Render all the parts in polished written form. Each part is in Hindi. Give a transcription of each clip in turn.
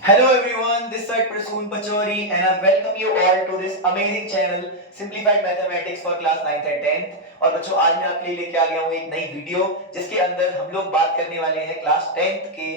Hello everyone, this is Prasoon Pachori and I welcome you all to this amazing channel Simplified Mathematics for class 9th and 10th। और बच्चों आज मैं आपके लिए लेके आ गया हूँ एक नई वीडियो जिसके अंदर हम लोग बात करने वाले हैं क्लास 10th के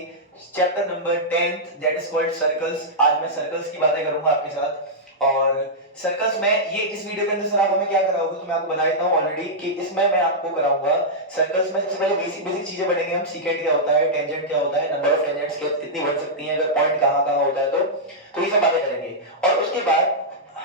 chapter number 10th that is called circles. आज मैं सर्कल्स की बातें करूंगा आपके साथ। और सर्कल्स में ये इस वीडियो के अंदर सर आप हमें क्या कराओगे तो मैं आपको बता देता हूँ ऑलरेडी कि इसमें मैं आपको कराऊंगा सर्कल्स में सबसे पहले बेसिक बेसिक चीजें पढ़ेंगे हम। सीकेंट क्या होता है, टेंजेंट क्या होता है, नंबर ऑफ टेंजेंट्स कितनी बन सकती हैं, अगर पॉइंट कहाँ कहाँ होता है तो ये सब बातें करेंगे। और उसके बाद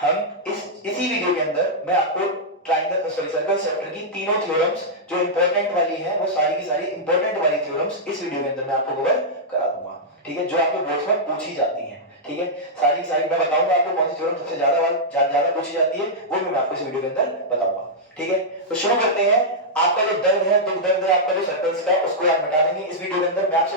हम इसी वीडियो के अंदर मैं आपको ट्रायंगल सर्कल चैप्टर की तीनों थ्योरम्स जो इंपॉर्टेंट वाली है वो सारी की सारी इंपॉर्टेंट वाली थ्योरम्स इस वीडियो के अंदर मैं आपको कवर करा दूंगा। ठीक है, जो आपके बोर्ड्स में पूछी जाती हैं। ठीक है, सारी सारी मैं बताऊंगा आपको कौन सी थ्योरम सबसे ज्यादा पूछी जाती है, वो भी मैं आपको इस वीडियो के अंदर बताऊंगा। ठीक है, तो शुरू करते हैं। आपका जो दर्द है, दुख दर्द है आपका जो सर्कल्स का, उसको आप मिटा देंगे इस वीडियो के अंदर। मैं आपसे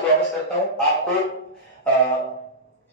प्रॉमिस करता हूं आपको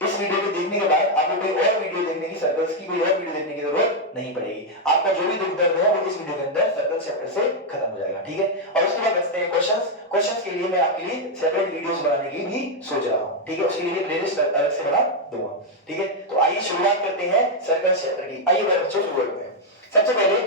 इस वीडियो को देखने के बाद आपको कोई और वीडियो देखने की, सर्कल्स की कोई और वीडियो देखने की जरूरत नहीं पड़ेगी। आपका जो भी दुख दर्द है वो इस वीडियो के अंदर सर्कल चैप्टर से खत्म हो जाएगा। ठीक है, और उसके बाद बचते हैं क्वेश्चंस। क्वेश्चंस के लिए मैं आपके लिए सेपरेट वीडियोस बनाने की भी सोच रहा हूं। ठीक है, उसके लिए प्लेलिस्ट अलग से बना दूंगा। ठीक है, तो आइए शुरुआत करते हैं सर्कल चैप्टर की। आइए बच्चों शुरू करते हैं। सबसे पहले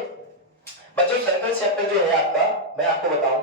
बच्चों सर्कल चैप्टर जो है आपका, मैं आपको बताऊं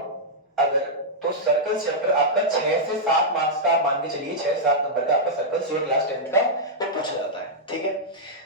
अगर तो सर्कल चैप्टर आपका 6 से 7 मार्क्स का, मान के चलिए 6-7 नंबर का आपका सर्कल जो क्लास 10th का वो पूछा जाता है। ठीक है,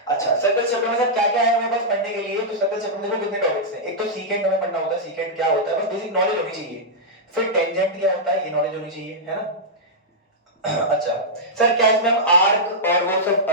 अच्छा सर्कल चैप्टर में सर क्या क्या है हमें बस पढ़ने के लिए? तो सर्कल चैप्टर में देखो कितने टॉपिक्स हैं। एक तो सीकेंट हमें पढ़ना होता है, सीकेंट क्या होता है बस बेसिक नॉलेज होनी चाहिए। फिर टेंजेंट क्या होता है ये नॉलेज होनी चाहिए, है ना। अच्छा सर क्या इसमें हम आर्क और वो सब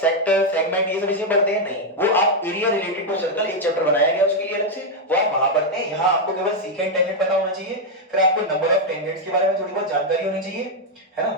सेक्टर सेगमेंट ये सब इसे पढ़ते हैं? नहीं, वो आप एरिया रिलेटेड टू सर्कल एक चैप्टर बनाया गया उसके लिए अलग से, वो आप वहां पढ़ते हैं। यहाँ आपको केवल सीकेंट टेंजेंट पता होना चाहिए, फिर आपको नंबर ऑफ टेंजेंट्स के बारे में थोड़ी बहुत जानकारी होनी चाहिए, है ना।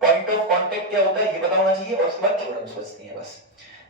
पॉइंट ऑफ कांटेक्ट क्या होता है ये पता होना चाहिए, और उसके बाद थ्योरम्स बचती हैं बस।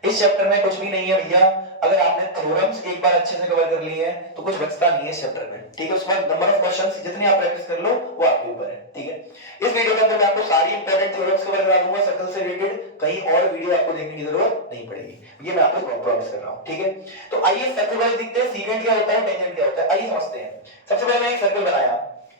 इस चैप्टर में कुछ भी नहीं है भैया। अगर आपने थ्योरम्स एक बार अच्छे से कवर कर लिए हैं तो कुछ बचता नहीं है इस चैप्टर में। ठीक है, उसके बाद नंबर ऑफ क्वेश्चंस जितने आप प्रैक्टिस कर लो वो आपके ऊपर है। ठीक है, इस वीडियो के अंदर मैं आपको सारी इंपॉर्टेंट थ्योरम्स कवर करा दूंगा सर्कल से रिलेटेड, कहीं और वीडियो आपको देखने की जरूरत नहीं पड़ेगी, ये मैं आपको प्रॉमिस कर रहा हूं। ठीक है, तो आइए सबसे पहले देखते हैं सीकेंट क्या होता है, टेंजेंट क्या होता है। आइए समझते हैं। सबसे पहले मैं एक सर्कल बनाया,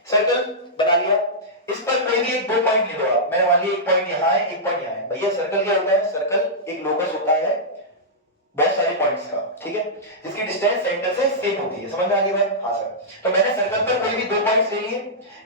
सर्कल बना लिया, इस पर कोई भी एक दो पॉइंट ले लो आप। मैंने मान लिया एक पॉइंट यहाँ है, एक पॉइंट यहाँ है। भैया सर्कल क्या होता है? सर्कल एक लोकस होता है बहुत सारे पॉइंट्स का, ठीक है, जिसकी डिस्टेंस सेंटर से सेम होती है। समझ में आ गई बात? हाँ सर। तो मैंने सर्कल पर कोई भी दो पॉइंट्स ले लिए,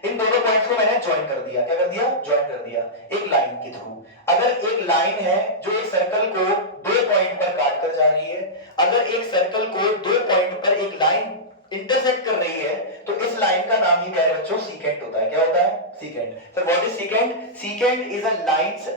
इन दोनों पॉइंट्स को मैंने ज्वाइन कर दिया। क्या कर दिया? ज्वाइन कर दिया एक लाइन के थ्रू। अगर एक लाइन है जो एक सर्कल को दो पॉइंट पर काट कर जा रही है, अगर एक सर्कल को दो पॉइंट पर एक लाइन इंटरसेक्ट कर रही है, तो इस लाइन का नाम ही प्यारे बच्चों सीकेंट होता है। क्या होता है? Secant. Sir what is secant? Secant is a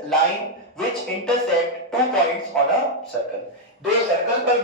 line which intersect two points on a circle। दो सर्कल पर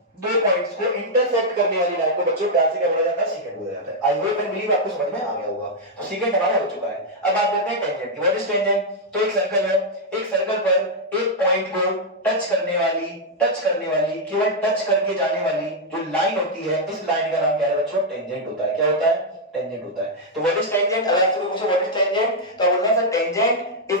दो पॉइंट्स को इंटरसेक्ट करने वाली लाइन को बच्चों प्यार से क्या बोला जाता है? सीकेंट बोला जाता है। आई होप एंड बिलीव आपको समझ में आ गया होगा। तो सीकेंट हमारा हो चुका है। अब बात करते हैं टेंजेंट की। What is tangent? तो एक सर्कल है, एक सर्कल पर एक पॉइंट को टच करने वाली केवल टच करके जाने वाली जो लाइन होती है, इस लाइन का नाम क्या है बच्चों? टेंजेंट होता है। क्या होता है? टेंजेंट होता है। तो व्हाट इज टेंजेंट? अगर आपसे पूछो व्हाट इज टेंजेंट, तो बोलना sir tangent is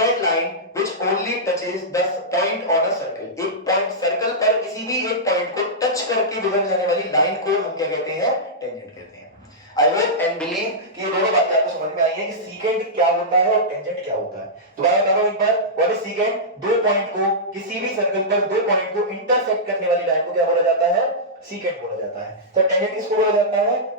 that line which only touches the point on a circle। एक पॉइंट सर्कल पर किसी भी एक पॉइंट को टच करके गुजर जाने वाली लाइन को हम क्या कहते हैं? टेंजेंट कहते हैं। आई होप एंड बिलीव कि ये दोनों बातें आपको समझ में आई है कि सीकेंट क्या होता है और टेंजेंट क्या होता है। दोबारा बता दो एक बार, व्हाट इज सीकेंट? दो पॉइंट को किसी भी सर्कल पर दो पॉइंट को इंटरसेक्ट करने वाली लाइन को क्या बोला जाता है? सीकेंट बोला जाता है। तो टेंजेंट किसको बोला जाता है?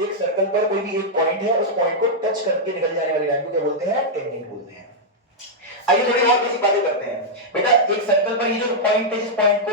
एक सर्कल पर कोई भी एक पॉइंट है, उस पॉइंट को टच करके निकल जाने वाली लाइन को क्या बोलते हैं? टेंजेंट बोलते हैं। आइए थोड़ी और बेसिक बातें करते हैं। बेटा एक सर्कल पर ये जो पॉइंट है, जिस पॉइंट को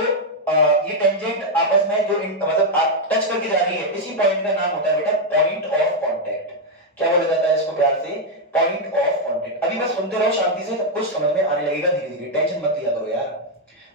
ये टेंजेंट आपस में जो मतलब आप टच करके जा रही है, इसी पॉइंट का नाम होता है बेटा पॉइंट ऑफ कांटेक्ट। क्या बोला जाता है इसको प्यार से? Point of contact. अभी बस सुनते रहो शांति से, सब कुछ समझ में आने लगेगा धीरे धीरे। टेंशन मत लिया करो यार,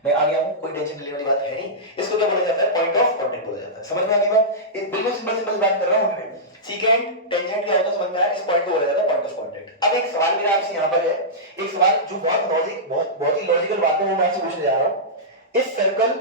मैं आ गया हूं, कोई टेंशन लेने वाली बात है नहीं। इसको क्या बोला जाता है? पॉइंट ऑफ कांटेक्ट बोला जाता है। समझ में आ गई बात? ये बिल्कुल सिंपल सिंपल बात कर रहा हूं मैं। सीकेंट टेंजेंट क्या होता है समझ में आया? इस पॉइंट को बोला जाता है पॉइंट ऑफ कांटेक्ट। अब एक सवाल मेरा आपसे यहां पर है, एक सवाल जो बहुत ही लॉजिकल बात है, वो मैं आपसे पूछने जा रहा हूं। इस सर्कल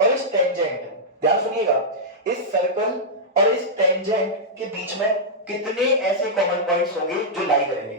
और इस टेंजेंट, ध्यान सुनिएगा, इस सर्कल और इस टेंजेंट के बीच में कितने ऐसे कॉमन पॉइंट्स होंगे जो लाई करेंगे?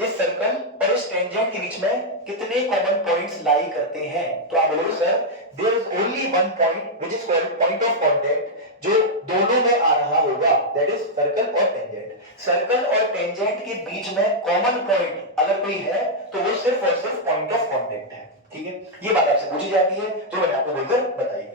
इस सर्कल और इस टेंजेंट के बीच में कितने कॉमन पॉइंट्स लाई करते हैं? तो आप बोलोगे sir there is only one point which is called point of contact जो दोनों में आ रहा होगा, दैट इज सर्कल और टेंजेंट। सर्कल और टेंजेंट के बीच में कॉमन पॉइंट अगर कोई है तो वो सिर्फ और सिर्फ पॉइंट ऑफ कांटेक्ट है, ठीक है। ये बात आपसे पूछी जाती है जो मैंने आपको बोलकर बताई।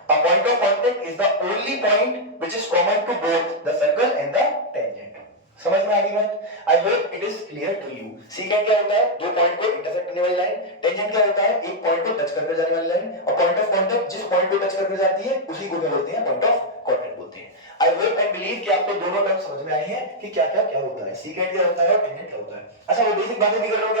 A point of contact is the only point which is common to both the circle and the tangent. समझ में आ गई बात? I hope it is clear to you. Secant क्या होता है? दो पॉइंट को इंटरसेक्ट करने वाली लाइन। टेंजेंट क्या होता है? एक पॉइंट को टच करके जाने वाली लाइन। और पॉइंट ऑफ कांटेक्ट जिस पॉइंट को टच करके जाती है उसी को क्या बोलते हैं? पॉइंट ऑफ कांटेक्ट बोलते हैं। I hope and believe कि आपको दोनों टर्म समझ में आई हैं कि क्या क्या क्या होता है, secant क्या होता है और टेंजेंट क्या होता है। अच्छा वो बेसिक बातें भी कर लोगे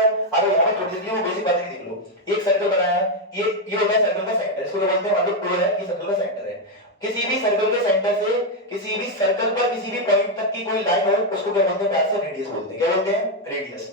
आप। अब यहाँ पे थोड़ी सी वो बेसिक बातें भी देख लो। एक सर्कल बनाया है, ये होता है सर्कल का सेंटर, इसको बोलते हैं मान लो O है, ये सर्कल का सेंटर है। किसी भी सर्कल के सेंटर से किसी भी सर्कल पर किसी भी पॉइंट तक की कोई लाइन हो उसको क्या बोलते हैं? प्यार से रेडियस बोलते हैं। क्या बोलते हैं? रेडियस।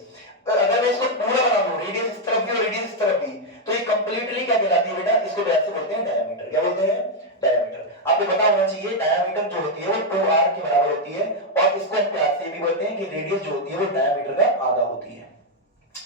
अगर मैं इसको पूरा बना दूं, रेडियस इस तरफ भी और रेडियस इस तरफ भी, तो ये कंप्लीटली क्या कहलाती है बेटा? इसको प्यार से बोलते हैं डायमीटर। क्या बोलते हैं? डायमीटर। आपको पता होना चाहिए डायमीटर जो होती है वो 2r के बराबर होती है, और इसको हम प्यार से भी बोलते हैं कि रेडियस जो होती है वो डायमीटर का आधा होती है।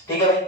ठीक है भाई,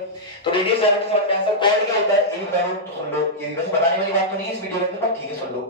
तो रेडियस डायमीटर समझ में आया। सर कॉर्ड क्या होता है? ये भी बताओ तो सुन लो, ये भी वैसे बताने वाली बात तो नहीं है इस वीडियो में, पर ठीक है सुन लो।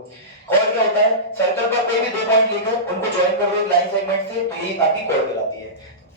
कॉर्ड क्या होता है? सर्कल पर कोई भी दो पॉइंट लेकर उनको ज्वाइन कर दो एक लाइन सेगमेंट से, तो ये आपकी कॉर्ड कहलाती है।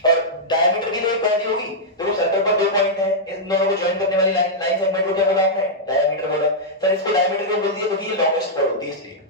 और डायमीटर की तो एक कॉर्ड होगी, तो सर्कल पर दो पॉइंट है, इन दोनों को ज्वाइन करने वाली लाइन सेगमेंट को क्या बोला आपने? डायमीटर बोला। सर इसको डायमीटर क्यों बोल दिया? क्योंकि ये लॉन्गेस्ट कॉर्ड होती है इसलिए।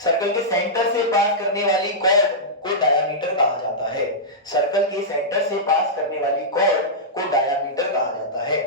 सर्कल के सेंटर से पास करने वाली कॉर्ड को डायमीटर कहा जाता है। सर्कल के सेंटर से पास करने वाली कॉर्ड को डायमीटर कहा जाता है।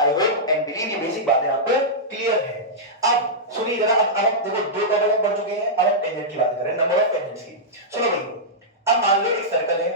आई होप एंड बिलीव ये बेसिक बातें आपको क्लियर है। अब सुनिए जरा, अब देखो दो टॉपिक हम पढ़ चुके हैं, अब हम टेंजेंट की बात कर रहे हैं, नंबर ऑफ टेंजेंट्स की। सुनो भाई, अब मान लो एक सर्कल है,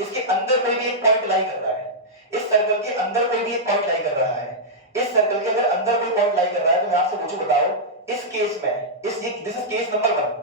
इसके अंदर कोई भी एक पॉइंट लाई कर रहा है, इस सर्कल के अंदर कोई भी एक पॉइंट लाई कर रहा है, इस सर्कल के अगर अंदर कोई पॉइंट लाई कर रहा है, तो मैं आपसे पूछूं बताओ इस केस में, दिस इज केस नंबर 1,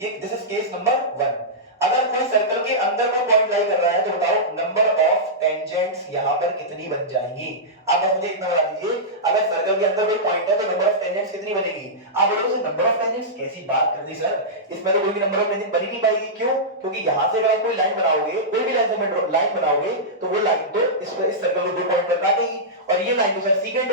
ये दिस इज केस नंबर 1। अगर कोई सर्कल के अंदर कोई पॉइंट लाई कर रहा है तो बताओ नंबर ऑफ टेंजेंट्स यहां पर कितनी बन जाएंगी? आप बस मुझे इतना बता दीजिए, अगर सर्कल के अंदर कोई पॉइंट है तो नंबर ऑफ टेंजेंट्स कितनी बनेगी? आप बोलोगे सर नंबर ऑफ टेंजेंट्स कैसी बात कर दी सर, इसमें तो कोई भी नंबर ऑफ टेंजेंट बन ही नहीं पाएगी। क्यों? क्योंकि यहां से अगर आप कोई लाइन बनाओगे, कोई भी लाइन सेगमेंट लाइन बनाओगे, तो वो लाइन तो इस सर्कल को दो पॉइंट पर काटेगी, और ये लाइन तो सर सीकेंट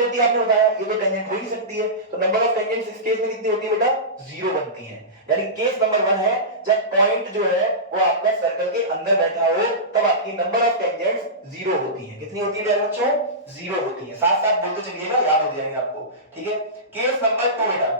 होती है, आपने बताया ये तो टेंजेंट हो ही सकती है। तो नंबर ऑफ टेंजेंट्स इस केस में कितनी होती है बेटा? 0 बनती है। यानी केस नंबर 1 है जब पॉइंट जो है वो आपका सर्कल के अंदर बैठा हो, तब आपकी नंबर ऑफ टेंजेंट्स 0 होती है। कितनी होती है प्यारे बच्चों? 0 होती है। साथ साथ बोलते चलिएगा, याद हो जाएंगे आपको। ठीक है, केस नंबर 2 बेटा,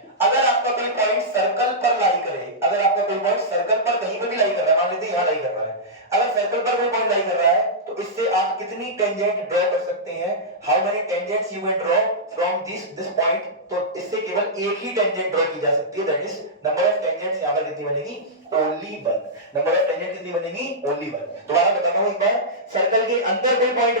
अगर आपका कोई पॉइंट सर्कल पर लाई करे, अगर आपका कोई पॉइंट सर्कल पर कहीं पर भी लाई कर रहा है, मान लीजिए यहां लाई कर रहा है, अगर सर्कल पर कोई पॉइंट लाई कर रहा है तो इससे आप कितनी टेंजेंट ड्रॉ कर सकते हैं? How many tangents you can draw from this point? तो इससे केवल एक ही टेंजेंट ड्रॉ की जा सकती है, that is number of tangents यहां पर कितनी बनेगी? ओनली 1। नंबर ऑफ टेंजेंट कितनी बनेगी? ओनली 1। दोबारा बताता हूं एक बार, सर्कल के अंदर कोई पॉइंट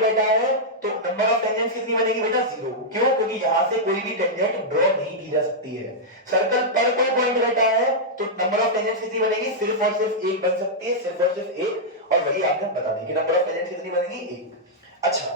बैठा है तो नंबर ऑफ टेंजेंट्स कितनी बनेगी बेटा? 0। क्यों? क्योंकि यहां से कोई भी टेंजेंट ड्रॉ नहीं की जा सकती है। सर्कल पर कोई पॉइंट बैठा है तो नंबर ऑफ टेंजेंट्स कितनी बनेगी? सिर्फ और सिर्फ एक बन सकती है, सिर्फ और सिर्फ एक, और वही आपने बता दी कि नंबर ऑफ टेंजेंट्स कितनी बनेगी? 1। अच्छा,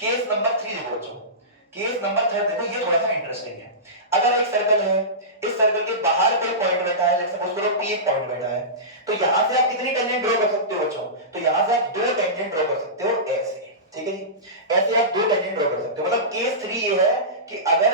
केस नंबर 3 देखो बच्चों, केस नंबर 3 देखो, ये थोड़ा सा इंटरेस्टिंग है। अगर एक सर्कल है, इस सर्कल के बाहर कोई पॉइंट बैठा है, लेट्स सपोज करो P एक पॉइंट बैठा है, तो यहां से आप कितनी टेंजेंट ड्रॉ कर सकते हो बच्चों? तो यहां से आप दो टेंजेंट ड्रॉ कर सकते हो ऐसे। ठीक है जी, ऐसे आप दो टेंजेंट ड्रॉ कर सकते हो। मतलब केस 3 ये है कि अगर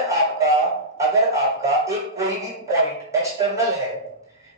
आपका एक कोई भी पॉइंट एक्सटर्नल है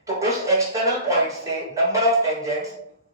तो उस एक्सटर्नल पॉइंट से नंबर ऑफ टेंजेंट्स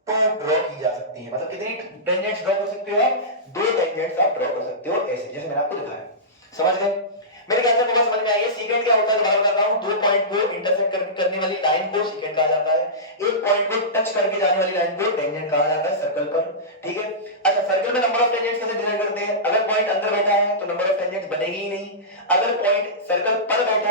2 ड्रॉ की जा सकती है। मतलब कितनी टेंजेंट्स ड्रॉ कर सकते हो आप? 2 टेंजेंट्स आप ड्रॉ कर सकते हो ऐसे, जैसे मैंने आपको दिखाया। समझ गए? मेरे ख्याल से आपको समझ में आई है। सीकेंट क्या होता है दोबारा बता रहा हूं, दो पॉइंट को इंटरसेक्ट करने वाली लाइन को सीकेंट कहा जाता है, एक पॉइंट को टच करके जाने वाली लाइन को टेंजेंट कहा जाता है सर्कल पर। ठीक है, अच्छा सर्कल में नंबर ऑफ टेंजेंट्स कैसे डिसाइड करते हैं? अगर पॉइंट अंदर बैठा है तो नंबर ऑफ टेंजेंट्स बनेगी ही नहीं, अगर पॉइंट सर्कल पर बैठा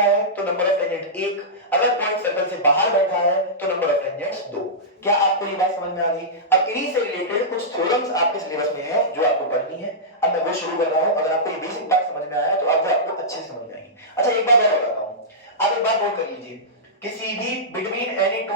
है तो नंबर ऑफ टेंजेंट 1, अगर पॉइंट सर्कल से बाहर बैठा है तो नंबर ऑफ टेंजेंट्स 2। क्या आपको ये बात समझ में आ गई? अब इन्हीं से रिलेटेड कुछ थ्योरम्स आपके सिलेबस में है जो आपको पढ़नी है। अब मैं वो शुरू कर रहा हूं, अगर आपको ये बेसिक बात समझ में आया तो अब वो आपको अच्छे से समझ में आएगी। अच्छा एक बात और बताता हूं, आप एक बात नोट कर लीजिए, किसी भी बिटवीन एनी टू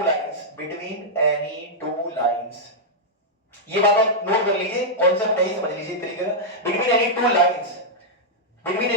लाइंस, ये बात आप नोट कर लीजिए, कॉन्सेप्ट नहीं समझ लीजिए तरीके का। Between any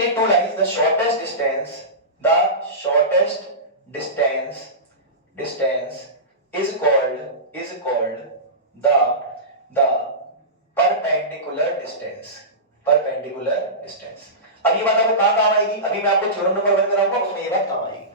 two lines the shortest distance is called the perpendicular distance। अब ये बात आपको कहां काम आएगी? अभी मैं आपको थ्योरम नंबर 1 कराऊंगा, उसमें ये बात काम आएगी।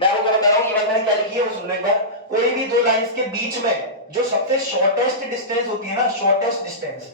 मैं आपको बता रहा हूं ये बात मैंने क्या लिखी है वो सुन लो एक बार। कोई भी दो लाइंस के बीच में जो सबसे शॉर्टेस्ट डिस्टेंस होती है ना, शॉर्टेस्ट डिस्टेंस,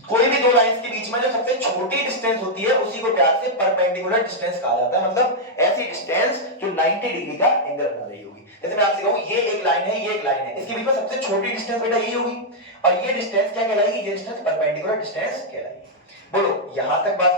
कोई भी दो लाइंस के बीच में जो सबसे छोटी डिस्टेंस होती है उसी को प्यार से परपेंडिकुलर डिस्टेंस कहा जाता है। मतलब ऐसी डिस्टेंस जो 90 डिग्री का एंगल बना रही होगी। जैसे मैं आपसे कहूं ये एक लाइन है, ये एक लाइन है, इसके बीच में सबसे छोटी डिस्टेंस बेटा यही होगी, और ये डिस्टेंस क्या कहलाएगी? ये डिस्टेंस परपेंडिकुलर डिस्टेंस कहलाएगी। बोलो यहां तक बात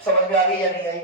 समझ में आ गई या नहीं आई?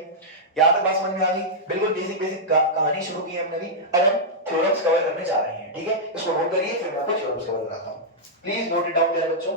यहां तक बात समझ में आ गई? बिल्कुल बेसिक कहानी शुरू की है हमने भी। अब हम थ्योरम्स कवर करने जा रहे हैं, ठीक है? इसको नोट करिए, फिर मैं आपको थ्योरम्स कवर कराता हूं। प्लीज नोट इट डाउन मेरे बच्चों,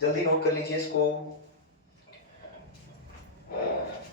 जल्दी नोट कर लीजिए इसको,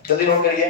जल्दी नोट करिए।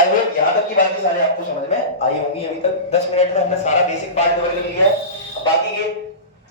आई होप यहां तक की बातें सारे आपको समझ में आई होंगी। अभी तक 10 मिनट में हमने सारा बेसिक पार्ट कवर कर लिया है। अब बाकी के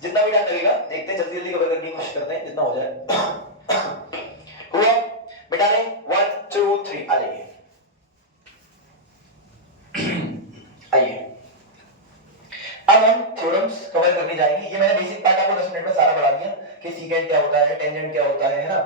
जितना भी टाइम लगेगा देखते हैं, जल्दी जल्दी कवर करने की कोशिश करते हैं जितना हो जाए। हुआ बेटा ने 1 2 3 आ जाइए। आइए अब हम थ्योरम्स कवर करने जाएंगे। ये मैंने बेसिक पार्ट आपको 10 मिनट में सारा पढ़ा दिया कि सीकेंट क्या होता है, टेंजेंट क्या होता है ना,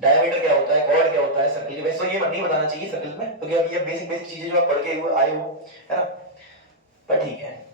डायमीटर क्या होता है, कॉर्ड क्या होता है, सर्कल के। वैसे ये नहीं बताना चाहिए सर्कल में, क्योंकि अब ये बेसिक चीजें जो आप पढ़ के हुए आए हो, है ना, पर ठीक है।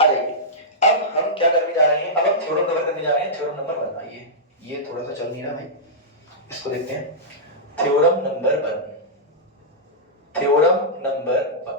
आ जाइए अब हम क्या करने जा रहे हैं, अब हम थ्योरम कवर करने जा रहे हैं। Theorem number 1। आइए ये थोड़ा सा चल नहीं रहा भाई, इसको देखते हैं। Theorem number 1, theorem number 1।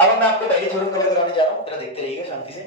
अब मैं आपको पहले थ्योरम कवर कराने जा रहा हूं, जरा देखते रहिएगा शांति से।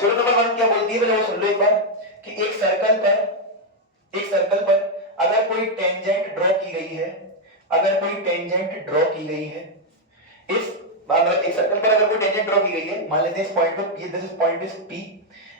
थ्योरम नंबर 1 क्या बोलती है पहले वो सुन लो एक बार, कि एक सर्कल पर अगर कोई टेंजेंट ड्रॉ की गई है, अगर कोई टेंजेंट ड्रॉ की गई है, इस मतलब एक सर्कल पर अगर कोई टेंजेंट ड्रॉ की गई है, मान लेते हैं इस पॉइंट पे, ये this is point is P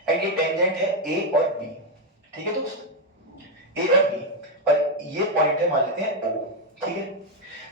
and ये टेंजेंट है A और B, ठीक है दोस्त, A और B, और ये पॉइंट है मान लेते हैं O, ठीक है।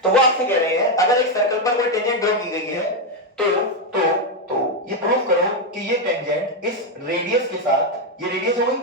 तो वो आपसे कह रहे हैं अगर एक सर्कल पर कोई टेंजेंट ड्रॉ की गई है तो ये प्रूव करो कि ये टेंजेंट इस रेडियस के साथ, ये रेडियस हो गई,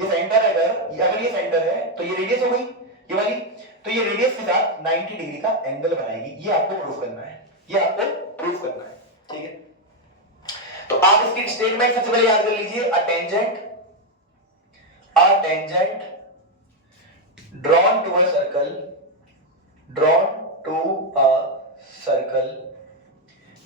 ये सेंटर है, अगर ये सेंटर है तो ये रेडियस हो गई ये वाली, तो ये रेडियस के साथ 90 डिग्री का एंगल बनाएगी। ये आपको प्रूव करना है, ये आपको प्रूव करना है, ठीक है। तो आप इसकी स्टेटमेंट सबसे पहले याद कर लीजिए, a tangent drawn to a circle,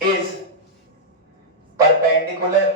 is perpendicular,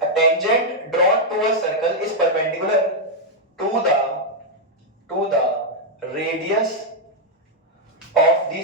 a tangent drawn to a circle is perpendicular to the radius of the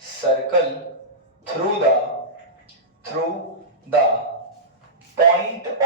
circle through the point of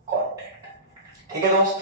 contact, ठीक है दोस्त।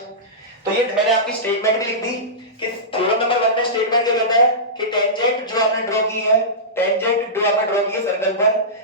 तो ये मैंने आपकी स्टेटमेंट भी लिख दी कि थ्योरम नंबर 1 में स्टेटमेंट क्या कहता है कि टेंजेंट जो आपने ड्रॉ की है,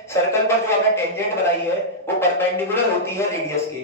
सर्कल पर जो आपने टेंजेंट बनाई है वो परपेंडिकुलर होती है रेडियस के,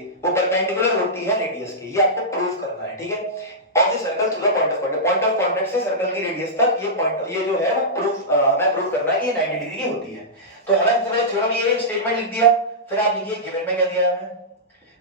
ये आपको प्रूफ करना है, ठीक है। Of the circle to the point of contact से सर्कल की रेडियस तक ये पॉइंट, ये जो है प्रूफ हमें प्रूफ करना है कि ये 90 डिग्री की होती है। तो हमें सबसे थ्योरम ये स्टेटमेंट लिख दिया, फिर आप लिखिए गिवन में क्या दिया है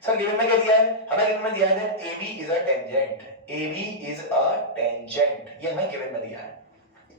सर, गिवन में क्या दिया है हमें, गिवन में दिया है that AB is a tangent, ये हमें गिवन में दिया है,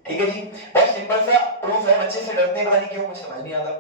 ठीक है जी। बहुत सिंपल सा प्रूफ है, बच्चे से डरते हैं पता नहीं क्यों, मुझे समझ नहीं आता।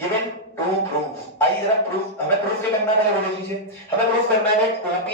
गिवन टू प्रूफ, आइए जरा प्रूफ, हमें प्रूफ क्या करना है पहले बोल दीजिए। हमें प्रूफ करना है दैट OP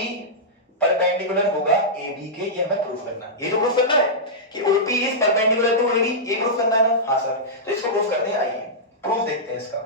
परपेंडिकुलर होगा AB के, ये हमें प्रूफ करना है, ये तो प्रूफ करना है कि OP is perpendicular to AB, ये प्रूफ करना है ना। हां सर, तो इसको प्रूफ करते हैं, आइए प्रूफ देखते हैं इसका।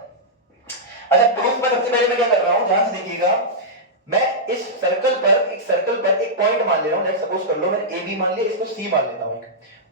अच्छा प्रूफ में सबसे पहले मैं क्या कर रहा हूं, ध्यान से देखिएगा। मैं इस सर्कल पर एक पॉइंट मान ले रहा हूं, लेट्स सपोज कर लो मैंने AB मान लिया, इसको C मान लेता हूं, एक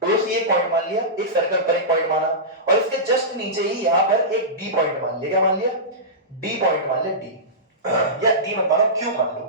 OC एक पॉइंट मान लिया, एक सर्कल पर एक पॉइंट माना, और इसके जस्ट नीचे ही यहां पर एक D पॉइंट मान लिया, क्या मान लिया, D पॉइंट मान लिया, D या D मत मानो Q मान लो,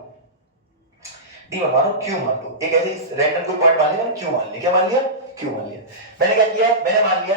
D मत मानो Q मान लो, एक ऐसे रैंडम कोई पॉइंट मान लिया, Q मान लिया, क्या मान लिया, Q मान लिया। मैंने क्या किया, मैंने मान लिया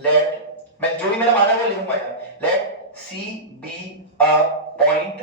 लेट मैं जो भी मैंने माना वो लिखूंगा यार, late C be a point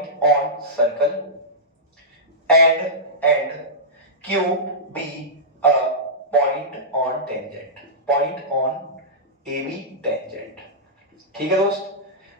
on circle and Q be a point on AB tangent, ठीक है दोस्त।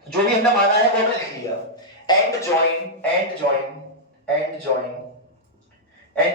जो भी हमने माना है वो हमने लिख लिया। And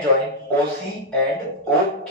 join OC and OQ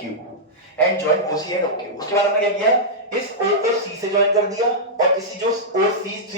and join OC and OQ। उसके बाद हमने क्या किया, इस O को C से ज्वाइन कर दिया और इसी जो C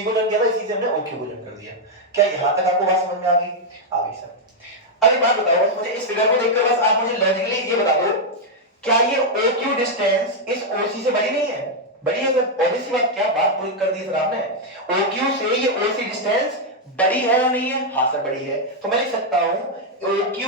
को ज्वाइन किया था इसी से हमने OQ को ज्वाइन कर दिया। क्या यहां तक आपको बात समझ में आ गई? आ गई सर। अब एक बात बताओ, बस मुझे इस फिगर को देखकर बस आप मुझे लॉजिकली ये बता दो, क्या ये OQ डिस्टेंस इस OC से बड़ी नहीं है? बड़ी है सर, ऑब्वियस सी बात, क्या बात प्रूव कर दी सर आपने। OQ से ये OC डिस्टेंस बड़ी है या नहीं है? हाँ सर बड़ी है। तो मैं लिख सकता हूं OQ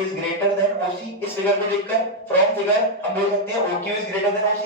is greater than OC। इस फिगर को देखकर फ्रॉम फिगर हम बोल सकते हैं OQ is greater than OC।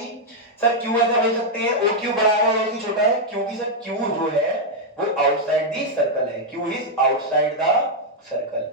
Sir क्यों ऐसा बोल सकते हैं, OQ बड़ा है और OC छोटा है? क्योंकि सर Q जो है वो आउटसाइड द सर्कल है। Q is outside the circle।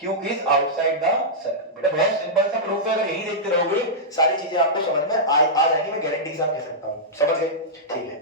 Q is outside the circle। बेटा बहुत सिंपल सा प्रूफ है, अगर यही देखते रहोगे सारी चीजें आपको समझ में आ जाएंगी, मैं गारंटी के साथ कह सकता हूं। समझ गए? ठीक है।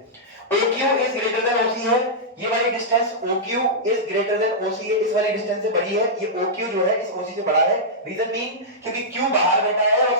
OQ is greater than OC है, ये वाली distance OQ is greater than OC है, इस वाली डिस्टेंस से बड़ी है। ये OQ जो है इस OC से बड़ा है। रीजन बीइंग क्योंकि Q बाहर बैठा है और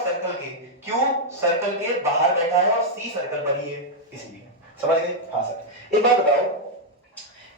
Q सर्कल के बाहर बैठा है और C सर्कल पर ही है, इसलिए। समझ गए? हाँ सर। एक बात बताओ,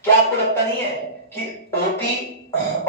क्या आपको लगता नहीं है कि OP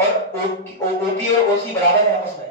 और OC बराबर है आपस में?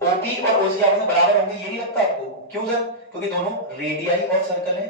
OP और OC आपस में बराबर होंगे, ये नहीं लगता आपको? क्यों सर? क्योंकि दोनों रेडियाई ऑफ सर्कल है,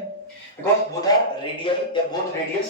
बिकॉज़ बोथ आर रेडियल या बोथ रेडियस।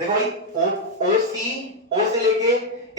देखो भाई O से लेके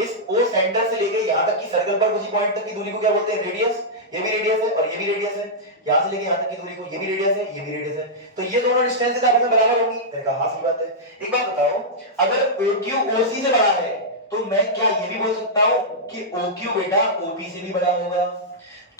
इस O सेंटर से लेके यहां तक की सर्कल पर उसी पॉइंट तक की दूरी को क्या बोलते हैं? रेडियस। ये भी रेडियस है और ये भी रेडियस है। यहां से लेके यहां तक की दूरी को, ये भी रेडियस है, ये भी रेडियस है। तो ये दोनों डिस्टेंसेस आपस में बराबर होंगी। मैंने कहा हां, सही बात है। एक बात बताओ, अगर OQ OC से बड़ा है तो मैं क्या ये भी बोल सकता हूं कि OQ बेटा OP से भी बड़ा होगा?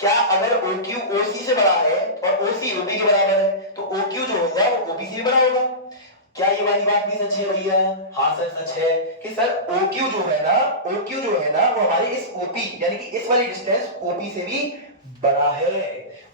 क्या अगर OQ OC से बड़ा है और OC OP के बराबर है तो OQ जो होगा वो OP से भी बड़ा होगा? क्या ये वाली बात भी सच है भैया? हाँ सर सच है कि सर OQ जो है ना वो हमारे इस OP यानी कि इस वाली डिस्टेंस OP से भी बड़ा है।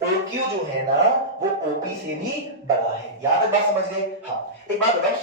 OQ जो है ना वो OP से भी बड़ा है। यहां तक बात समझ गए? हाँ। एक बात बताओ,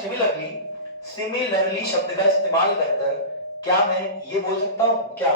सिमिलरली शब्द का इस्तेमाल कर क्या मैं ये बोल सकता हूं? क्या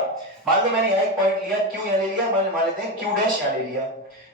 मान लो मैंने यहां एक पॉइंट लिया, Q यहां ले लिया, मान लेते हैं Q डैश यहां ले लिया,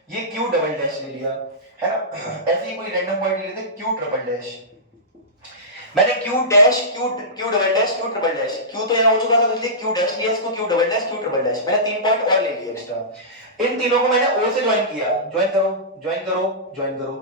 ये Q डबल डैश ले लिया, है ना? ऐसे ही कोई रैंडम पॉइंट ले लेते हैं Q ट्रिपल डैश। मैंने Q dash Q double dash Q triple dash, Q तो यहां हो चुका था इसलिए Q डैश लिया, इसको Q double dash Q triple dash, मैंने 3 पॉइंट और ले लिए एक्स्ट्रा। इन तीनों को मैंने O से ज्वाइन किया, ज्वाइन करो,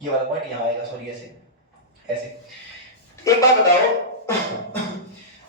ये वाला पॉइंट यहां आएगा, सॉरी ऐसे। एक बात बताओ,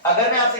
अगर मैं आपसे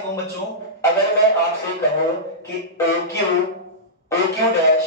कहूं बच्चों, अगर मैं आपसे कहूं कि OQ dash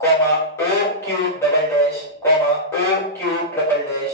OQ double dash OQ triple dash,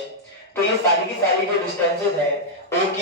तो ये सारी की सारी जो डिस्टेंसेस हैं OQ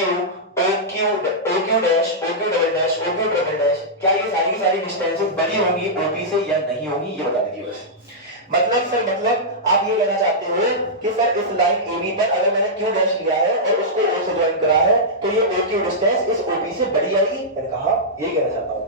dash OQ double dash OQ triple dash, क्या ये सारी की सारी डिस्टेंसेस बड़ी होंगी OP से या नहीं होंगी? ये बता दीजिए बस। मतलब आप ये कहना चाहते हो कि सर इस लाइन AB पर अगर मैंने Q डैश लिया है और उसको O से ज्वाइन करा है तो ये OQ डिस्टेंस इस OP से बड़ी आएगी? मैंने कहा यही कहना चाहता हूं।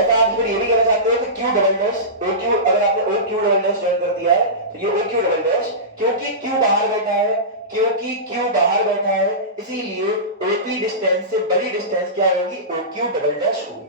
ऐसा आप फिर ये भी कहना चाहते हो कि Q डबल डैश OQ, अगर आपने OQ डबल डैश ज्वाइन कर दिया है तो ये OQ डबल डैश, क्योंकि Q बाहर बैठा है इसीलिए OP डिस्टेंस से बड़ी डिस्टेंस क्या होगी? OQ डबल डैश होगी।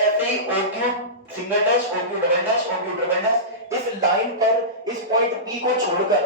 ऐसे ही OQ single dash OQ double dash OQ triple dash, इस लाइन पर इस पॉइंट P को छोड़कर,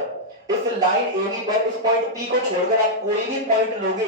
इस लाइन AB पर इस पॉइंट P को छोड़कर आप कोई भी पॉइंट लोगे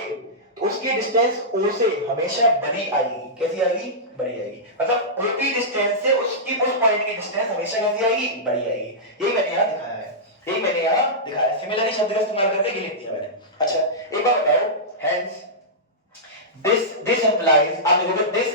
तो उसकी डिस्टेंस O से हमेशा बड़ी आएगी। कैसी आएगी? बड़ी आएगी। मतलब OP डिस्टेंस से उसकी उस पॉइंट की डिस्टेंस हमेशा कैसी आएगी? बड़ी आएगी। यही मैंने यहाँ दिखाया है। सिमिलरली शब्द का इस्तेमाल करके ये लिख दिया मैंने। अच्छा एक बात बताओ, हेंस this implies, आप लिखोगे this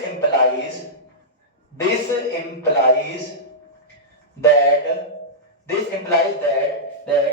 implies that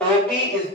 OP is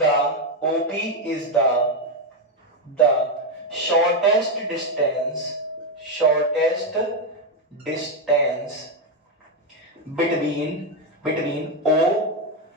the shortest distance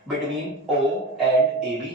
between O and AB।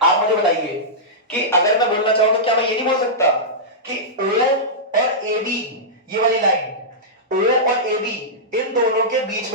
आप मुझे बताइए कि अगर मैं बोलना चाहूं तो क्या मैं ये नहीं बोल सकता कि O और AB, ये वाली लाइन O और AB इन दोनों के बीच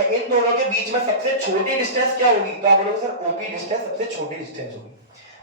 में सबसे छोटी डिस्टेंस क्या होगी? तो आप बोलोगे सर OP डिस्टेंस सबसे छोटी डिस्टेंस होगी।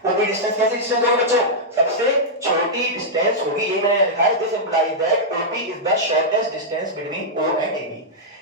OP डिस्टेंस कैसी डिस्टेंस होगी बच्चों? सबसे छोटी डिस्टेंस होगी। ये मैंने लिखा है, this implies that OP is the shortest distance between O and AB।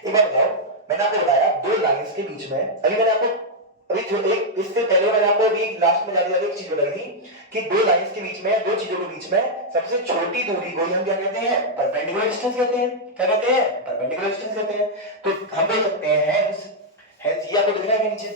एक बार बताओ, मैंने आपको बताया दो लाइंस के बीच में, इससे पहले मैंने आपको अभी लास्ट में जाते एक चीज बताई थी कि दो लाइंस के बीच में, दो चीजों के बीच में सबसे छोटी दूरी को हम क्या कहते हैं? परपेंडिकुलर डिस्टेंस कहते हैं। क्या कहते हैं? परपेंडिकुलर डिस्टेंस कहते हैं। तो हम बोल सकते हैं Hence ये आपको दिख रहा है नीचे,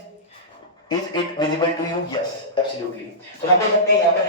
is it visible to you? Yes, absolutely. तो हम बोल सकते हैं यहाँ पर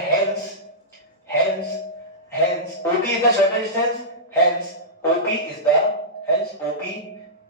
hence OP is the shortest distance, hence OP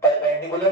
perpendicular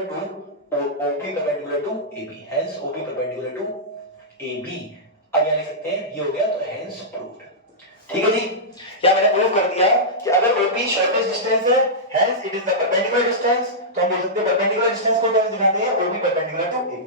to AB, hence OP perpendicular to AB. अब यहाँ लिख सकते हैं ये हो गया, तो hence proved. ठीक है जी, क्या मैंने प्रूव कर दिया कि अगर OP शॉर्टेस्ट डिस्टेंस है, hence it is the perpendicular distance, तो हम बोल सकते हैं perpendicular distance को कैसे दिखाते हैं, OP perpendicular to AB.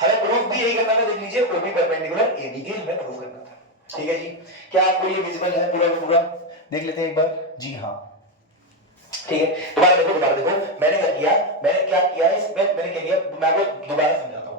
हमें प्रूफ भी यही करना था, देख लीजिए OP परपेंडिकुलर AB के हमें प्रूफ करना था. ठीक है जी, क्या आपको ये विजिबल है पूरा पूरा? देख लेते हैं एक बार. जी हाँ, ठीक है. दोबारा देखो मैंने क्या किया इसमें, मैंने क्या किया, मैं आपको दोबारा समझाता हूँ.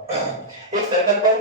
एक सर्कल पर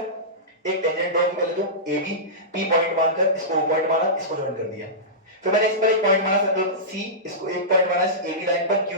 एक टेंजेंट ड्रॉ कर लेते हो AB, P पॉइंट मानकर इसको O पॉइंट माना, इसको ज्वाइन कर दिया. फिर मैंने इस पर एक पॉइंट माना सर्कल C, इसको एक पॉइंट माना इस AB लाइन पर Q,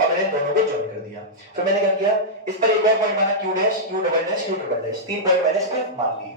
और मैंने दोनों को ज्वाइन कर दिया. फिर मैंने क्या किया, इस पर एक और पॉइंट माना Q dash, Q double dash, Q triple dash, तीन पॉइंट मैंने इस पर मान लिए.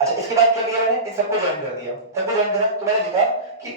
अच्छा, इसके बाद क्या किया मैंने, इस सबको ज्वाइन कर दिया. सबको ज्वाइन करा तो मैंने देखा कि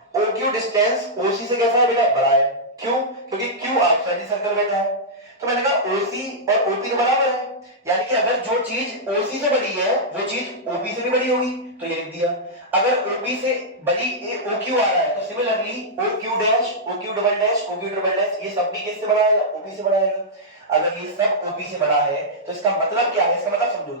OQ डिस्टेंस OC से कैसा है बेटा, बड़ा है. क्यों? क्योंकि Q आउटसाइड सर्कल बैठा है. तो मैंने कहा OC और OP तो बराबर है, यानी कि अगर जो चीज OC से बड़ी है वो चीज OP से भी बड़ी होगी, तो ये लिख दिया. अगर OP से बड़ी OQ आ रहा है तो similarly OQ dash, OQ double dash, OQ triple dash, ये सब भी किससे बड़ा आएगा, OP से बड़ा आएगा. अगर ये सब OP से बड़ा है तो इसका मतलब क्या है, इसका मतलब समझो.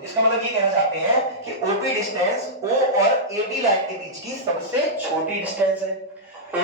इसका मतलब ये कहना चाहते हैं कि OP डिस्टेंस O और AB लाइन के बीच की सबसे छोटी डिस्टेंस है. O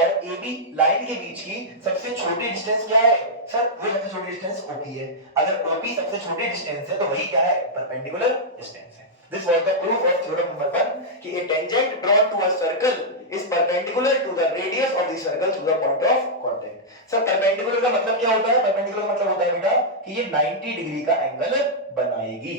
और AB लाइन के बीच की सबसे छोटी डिस्टेंस क्या है सर, वो सबसे छोटी डिस्टेंस OP है. अगर OP सबसे छोटी डिस्टेंस है तो वही क्या है, परपेंडिकुलर डिस्टेंस है. This was the proof of theorem number 1 कि a tangent drawn to a circle is perpendicular to the radius of the circle through the point of contact. Sir perpendicular का मतलब क्या होता है, perpendicular का मतलब होता है बेटा कि ये 90 डिग्री का एंगल बनाएगी.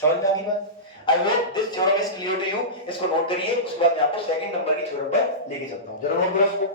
समझ में आ गई बात? I hope this theorem is clear to you. इसको नोट करिए, उसके बाद मैं आपको सेकंड नंबर की थ्योरम पर लेके चलता हूं. जरा नोट करो इसको,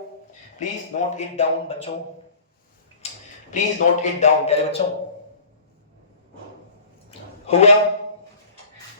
प्लीज नोट इट डाउन बच्चों, प्लीज नोट इट डाउन. क्या है बच्चों, हुआ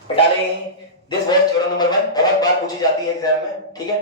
बता लें. दिस वाज थ्योरम नंबर 1, बहुत बार पूछी जाती है एग्जाम में. ठीक है,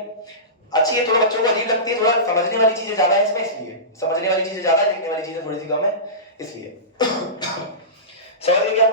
अच्छी है, थोड़ा बच्चों को अजीब लगती है, थोड़ा समझने वाली चीजें ज्यादा है इसमें, इसलिए समझने वाली चीजें ज्यादा है, लिखने वाली चीजें थोड़ी सी कम है, इसलिए. समझ गए क्या?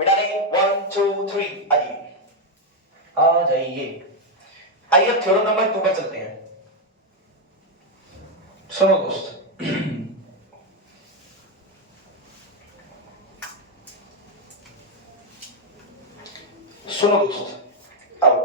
बता लें 1 2 3 आइए, आ जाइए. आइए अब थ्योरम नंबर 2 पर चलते हैं. सुनो दोस्त, सुनो दोस्त, आओ.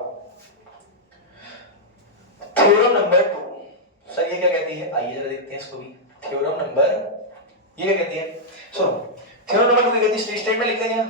थ्योरम नंबर 2 सर ये क्या कहती है, आइए जरा देखते हैं इसको भी. थ्योरम नंबर ये क्या कहती है, सुनो. थ्योरम नंबर 2 क्या कहती है, स्टेटमेंट लिख देंगे.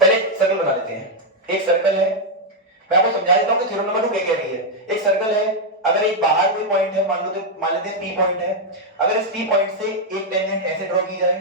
पहले सर्कल बना लेते हैं. एक सर्कल है, मैं आपको समझा देता हूं कि थ्योरम नंबर 2 क्या कह रही है. एक सर्कल है, अगर एक बाहर कोई पॉइंट है, मान लेते हैं P पॉइंट है. अगर इस P पॉइंट से एक टेंजेंट ऐसे ड्रॉ की जाए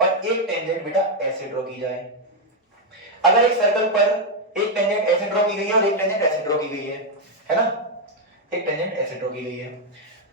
और एक टेंजेंट बेटा ऐसे ड्रॉ की जाए. अगर एक सर्कल पर एक टेंजेंट ऐसे ड्रॉ की गई है और एक टेंजेंट ऐसे ड्रॉ की गई है ना, एक टेंजेंट ऐसे ड्रॉ की गई है,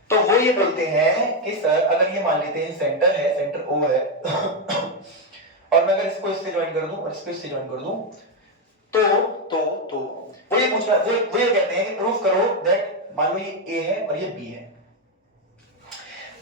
तो वो ये बोलते हैं कि सर अगर ये मान लेते हैं सेंटर है, सेंटर O है और मैं अगर इसको इससे ज्वाइन कर दूं और इसको इससे ज्वाइन कर दूं तो वो ये पूछ रहा है, वो ये कहते हैं कि प्रूफ करो दैट, मान लो ये A है और ये B है.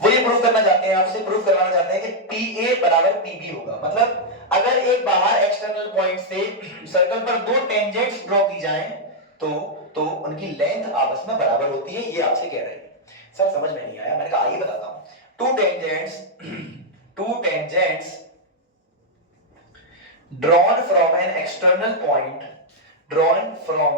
वो ये प्रूफ करना चाहते हैं, आपसे प्रूफ करवाना चाहते हैं कि PA बराबर PB होगा. मतलब अगर एक बाहर एक्सटर्नल पॉइंट से सर्कल पर दो टेंजेंट्स ड्रॉ की जाएं तो उनकी लेंथ आपस में बराबर होती है, ये आपसे कह रहे हैं. सर समझ में नहीं आया, मैंने कहा आइए बताता हूं. To tangents drawn from an external point, drawn from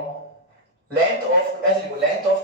length of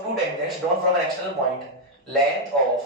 two tangents drawn from an external point, length of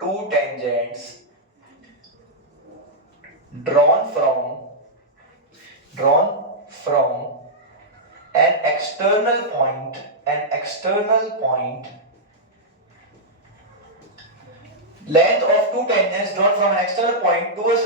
two tangents drawn from an external point, length of two tangents drawn from an external point to a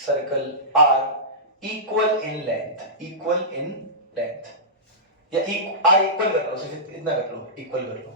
circle are equal in length, या are equal कर लो, सिर्फ इतना कर लो, equal कर लो.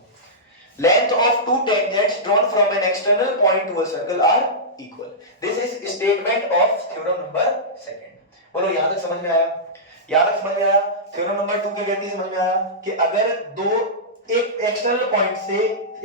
Length of two tangents drawn from an external point to a circle are equal. This is statement of theorem number 2. बोलो यहां तक समझ में आया? यहां तक समझ में आया? थ्योरम नंबर 2 क्या कहती है, समझ में आया कि अगर दो एक एक्सटर्नल पॉइंट से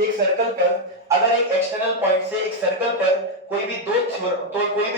एक सर्कल पर, अगर एक एक्सटर्नल पॉइंट से एक सर्कल पर कोई भी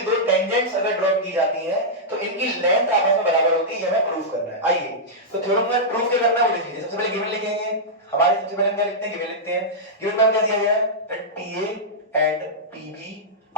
दो टेंजेंट्स अगर ड्रॉ की जाती हैं तो इनकी लेंथ आपस में बराबर होती है, ये हमें प्रूफ करना है। आइए तो थ्योरम में प्रूफ क्या करना है वो लिख लीजिए। सबसे पहले गिवन लिखेंगे, हमारे सबसे पहले हम क्या लिखते हैं, गिवन लिखते हैं। गिवन में क्या दिया गया है that PA and PB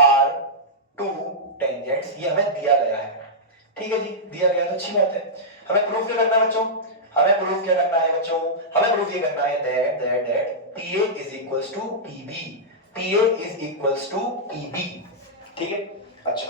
are two tangents, ये हमें दिया गया है। ठीक है जी, दिया गया तो अच्छी बात है। हमें प्रूफ क्या करना है बच्चों, हमें प्रूफ क्या करना है बच्चों, हमें प्रूफ ये करना है that PA is equals to PB, PA is equals to PB। ठीक है, अच्छा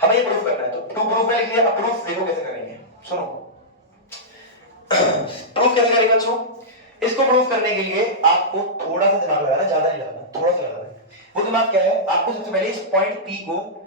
हमें ये प्रूफ करना है तो टू प्रूफ में लिख लिया। अब प्रूफ देखो कैसे करेंगे, सुनो प्रूफ कैसे करेंगे बच्चों। इसको प्रूफ करने के लिए आपको थोड़ा सा दिमाग लगाना, ज्यादा नहीं लगाना, थोड़ा सा लगाना। वो दिमाग क्या है, आपको सबसे पहले इस पॉइंट P को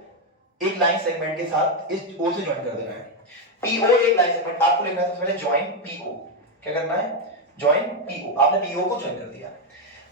एक लाइन सेगमेंट के साथ इस O से ज्वाइन कर देना है। PO एक लाइन सेगमेंट, आपको लिखना है सबसे पहले ज्वाइन PO। क्या करना है, ज्वाइन PO। आपने PO को ज्वाइन कर दिया।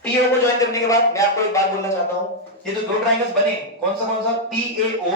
PO को ज्वाइन करने के बाद मैं आपको एक बात बोलना चाहता हूं, ये जो दो ट्रायंगल्स बने कौन सा PAO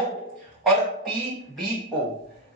और PBO,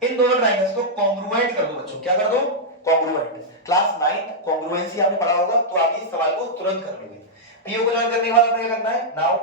इन दोनों ट्रायंगल्स को कॉन्ग्रुएंट कर दो बच्चों। क्या कर दो, कॉन्ग्रुएंट। क्लास 9 कॉन्ग्रुएंसी आपने पढ़ा होगा तो आप इस सवाल को तुरंत कर लोगे। PO को ज्वाइन करने के बाद आपने क्या करना है, now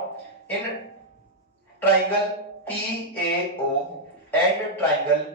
in triangle PAO and triangle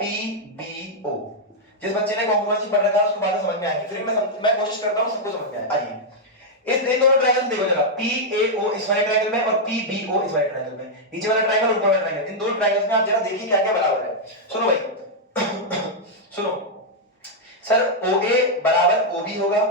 PBO, जिस बच्चे ने कॉन्ग्रुएंसी पढ़ रखा है उसको बातें समझ में आएंगी, फिर मैं कोशिश करता हूं सबको समझ में आए। आइए इस इन दोनों ट्रायंगल देखो जरा, PAO इस वाले ट्रायंगल में और PBO इस वाले ट्रायंगल में, नीचे वाला ट्रायंगल ऊपर वाला ट्रायंगल, इन दोनों ट्रायंगल्स में आप जरा देखिए क्या क्या बराबर है। सुनो भाई सुनो सर, OA बराबर OB होगा,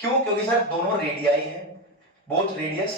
क्यों, क्योंकि सर दोनों रेडियाई हैं, बोथ रेडियस।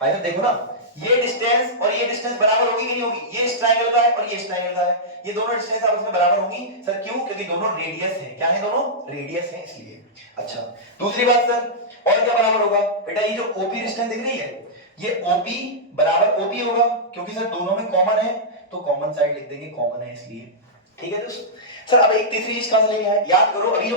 भाई साहब देखो ना, ये डिस्टेंस और ये डिस्टेंस बराबर होगी कि नहीं होगी, ये इस ट्रायंगल का है और ये इस ट्रायंगल का है, ये दोनों डिस्टेंस आपस में बराबर होंगी सर, क्यों, क्योंकि दोनों रेडियस हैं। क्या है, दोनों रेडियस हैं इसलिए। अच्छा दूसरी बात सर, और क्या बराबर होगा बेटा, ये जो OP डिस्टेंस दिख रही है ये OP बराबर OP होगा, क्योंकि सर दोनों में कॉमन है तो कॉमन साइड लिख देंगे, कॉमन है इसलिए। ठीक है दोस्तों। सर अब एक तीसरी चीज कहां से लेके आए, याद करो अभी जो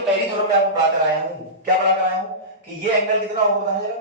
पहली थ्योरम में आपको पढ़ा कर आया हूं, क्या पढ़ा कर आया हूं कि ये एंगल कितना होगा बताना जरा।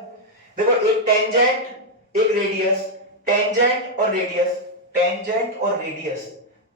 देखो एक टेंजेंट एक रेडियस, टेंजेंट और रेडियस, टेंजेंट और रेडियस,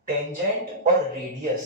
टेंजेंट और रेडियस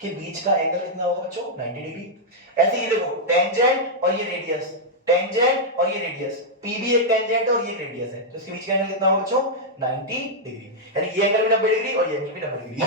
के बीच का एंगल कितना होगा बच्चों, 90 डिग्री। ऐसे ही देखो टेंजेंट और ये रेडियस, टेंजेंट और ये रेडियस, P भी एक टेंजेंट और ये रेडियस है, तो इसके बीच का एंगल कितना होगा बच्चों, 90 डिग्री। यानी ये एंगल भी 90 डिग्री और ये एंगल भी 90 डिग्री।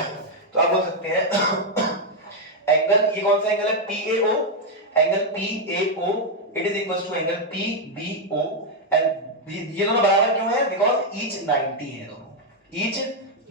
तो आप बोल सकते हैं एंगल, ये कौन सा एंगल है, PAO, angle PAO it is equal to angle PBO, and ये दोनों बराबर क्यों है, बिकॉज ईच 90 है दोनों, ईच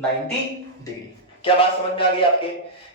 90 डिग्री। क्या बात समझ में आ गई आपके,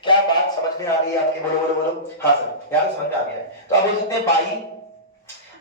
क्या बात समझ में आ गई आपके, बोलो बोलो बोलो। हाँ सर यार समझ में आ गया है। तो आप बोल सकते हैं बाई,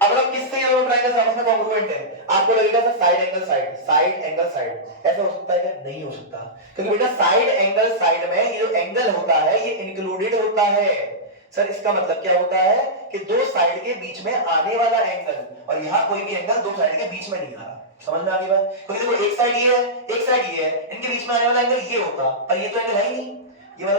अब लोग किससे ये दोनों ट्रायंगल्स आपस में कॉन्ग्रुएंट है, आपको लगेगा sir side angle side, side angle side, ऐसा हो सकता है क्या, नहीं हो सकता, क्योंकि बेटा साइड एंगल साइड में ये जो एंगल होता है ये इंक्लूडेड होता है। सर इसका मतलब क्या होता है कि दो साइड के बीच में आने वाला एंगल, और यहां कोई भी एंगल दो साइड के बीच में नहीं आ रहा। समझ में आ गई बात, क्योंकि देखो एक साइड ये है एक साइड ये है, इनके बीच में आने वाला एंगल ये होता, पर ये तो एंगल है ही नहीं, ये वाला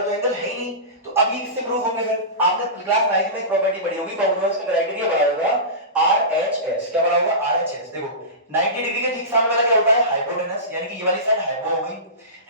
तो एंगल है ही नहीं। तो अब ये किससे प्रूफ होंगे, फिर आपने क्लास 9 में एक प्रॉपर्टी पढ़ी होगी, कॉन्ग्रुएंस का क्राइटेरिया पढ़ा होगा RHS। क्या पढ़ा होगा, RHS। देखो 90 डिग्री के ठीक सामने वाला क्या होता है, हाइपोटेनस, यानी कि ये वाली साइड हाइपो हो गई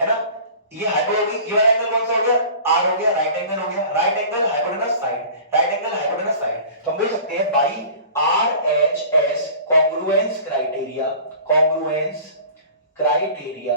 है ना, ये हाइपो हो गई, ये वाला एंगल कौन सा हो गया, R हो गया, राइट एंगल हो गया, right angle hypotenuse side, right angle hypotenuse side. तो हम बोल सकते हैं by RHS congruence criteria, congruence criteria,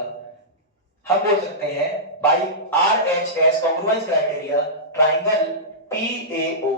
हम बोल सकते हैं by RHS congruence criteria triangle PAO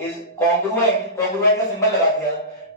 is congruent, congruent का सिंबल लगा दिया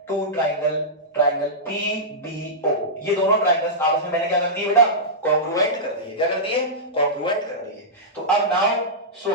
टू ट्रायंगल PBO, ये दोनों ट्रायंगल्स आपस में मैंने क्या कर दिए बेटा, कॉन्ग्रुएंट कर दिए। क्या कर दिए, कॉन्ग्रुएंट कर दिए। तो अब नाउ सो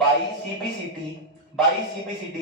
बाई CPCT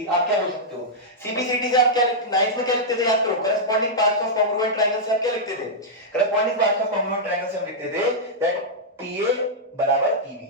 आप क्या बोल सकते हो, CPCT से आप क्या 9th में क्या लिखते थे, याद करो, corresponding parts of congruent triangle से आप क्या लिखते थे, corresponding parts of congruent triangle से हम लिखते थे दैट PA बराबर PB,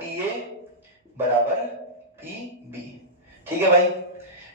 PA बराबर PB। ठीक है भाई,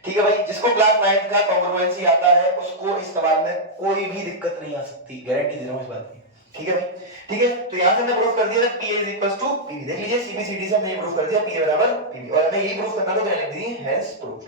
ठीक है भाई, जिसको क्लास 9 का कॉन्ग्रुएंसी आता है उसको इस सवाल में कोई भी दिक्कत नहीं आ सकती, गारंटी दे रहा हूं इस बात की। ठीक है भाई, ठीक है। तो यहां से हमने प्रूफ कर दिया PA is equals to PB। देख लीजिए CPCT से हमने प्रूफ कर दिया PA बराबर PB, और हमें यही प्रूफ करना था तो लिख दी हैज प्रूफ।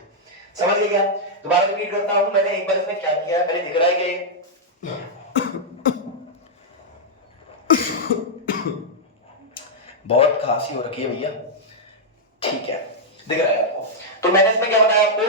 समझ गए क्या, दोबारा रिपीट करता हूं, मैंने एक बार इसमें क्या किया है पहले दिख रहा है कि बहुत खांसी हो रखी है भैया, ठीक है दिख रहा है आपको। तो मैंने इसमें क्या बताया आपको,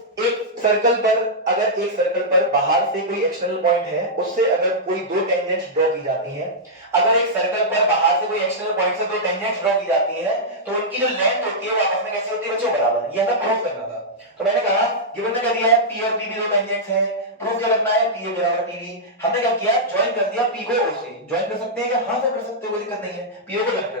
एक सर्कल पर, अगर एक सर्कल पर बाहर से कोई एक्सटर्नल पॉइंट है, उससे अगर कोई दो टेंजेंट्स ड्रॉ की जाती हैं, अगर एक सर्कल पर बाहर से कोई एक्सटर्नल पॉइंट से दो टेंजेंट्स ड्रॉ की जाती हैं, तो उनकी जो लेंथ होती है वो आपस में कैसे होती है बच्चों, बराबर। ये हमें प्रूफ करना था। तो मैंने कहा गिवन में कर दिया है P और P भी दो टेंजेंट्स हैं, प्रूफ क्या करना है, PA बराबर PB। हमने क्या किया, ज्वाइन कर दिया P को O से। ज्वाइन कर सकते हैं क्या, हाँ सर कर सकते हो, कोई दिक्कत नहीं है। PO को ज्वाइन कर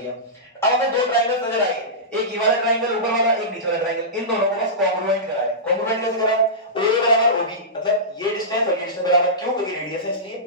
दिया। अब हमें दो ट्रायंगल्स नजर आए, एक ये वाला ट्रायंगल ऊपर वाला, एक नीचे वाला ट्रायंगल, इन दोनों को बस कॉन्ग्रुएंट कराया। कॉन्ग्रुएंट कैसे करा, OA बराबर OB, मतलब ये डिस्टेंस और ये डिस्टेंस बराबर, क्यों, क्योंकि रेडियस है इसलिए।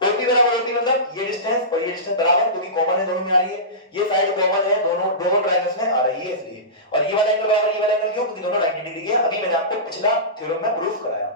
OP बराबर OP मतलब ये डिस्टेंस और ये डिस्टेंस बराबर, क्योंकि कॉमन है, दोनों में आ रही है, ये साइड कॉमन है, दोनों ट्रायंगल्स में आ रही है इसलिए। और ये वाला एंगल बराबर ये वाला एंगल, क्यों, क्योंकि दोनों 90 डिग्री के। अभी मैंने आपको पिछला थ्योरम में प्रूफ कराया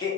कि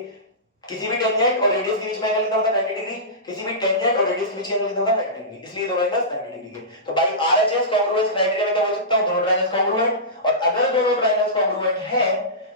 किसी भी टेंजेंट और रेडियस के बीच में एंगल कितना होता है, 90 डिग्री। किसी भी टेंजेंट और रेडियस के बीच में एंगल कितना होता है, 90 डिग्री। इसलिए दोनों एंगल्स 90 डिग्री के। तो बाय RHS कॉन्ग्रुएंस क्राइटेरिया में क्या बोल सकता हूं, दोनों ट्रायंगल्स कॉन्ग्रुएंट। और अगर दोनों ट्रायंगल्स कॉन्ग्रुएंट हैं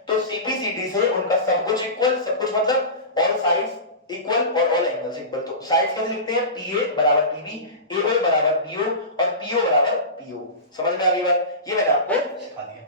तो CPCD से उनका सब कुछ इक्वल, सब कुछ मतलब ऑल साइड्स इक्वल और ऑल एंगल्स इक्वल। तो साइड्स कैसे लिखते हैं, PA बराबर PB, AO बराबर PO और PO बराबर PO। समझ में आ गई बात, ये मैंने आपको सिखा दिया।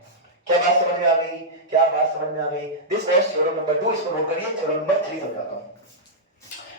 क्या बात समझ में आ गई, क्या बात समझ में आ गई। दिस वाज थ्योरम नंबर 2, इसको नोट करिए। थ्योरम नंबर 3 समझाता हूं,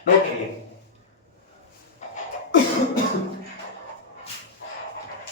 नोट करिए।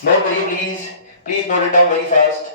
नोट करिए please, please note it down very fast.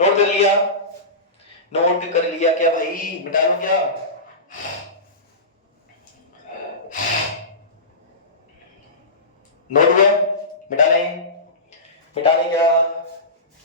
Note कर लिया, नोट कर लिया क्या भाई, मिटा लो क्या, नोट हुआ, मिटा लें, मिटा लें क्या,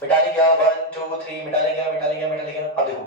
मिटा लें क्या, 1 2 3, मिटा लें क्या, मिटा लें क्या, मिटा लें क्या। अब देखो,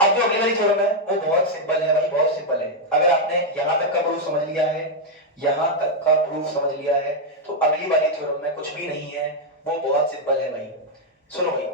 अब जो अगली वाली थ्योरम है वो बहुत सिंपल है भाई, बहुत सिंपल है। अगर आपने यहां तक का प्रूफ समझ लिया है, यहां तक का प्रूफ समझ लिया है, तो अगली वाली थ्योरम में कुछ भी नहीं है, वो बहुत सिंपल है भाई। सुनो भाई,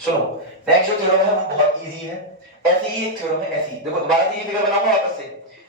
सुनो, नेक्स्ट जो थ्योरम है वो बहुत इजी है। ऐसी ही एक थ्योरम है, ऐसी देखो, दोबारा से ये फिगर बनाऊंगा,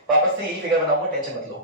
वापस से यही फिगर बनाऊंगा, टेंशन मत लो,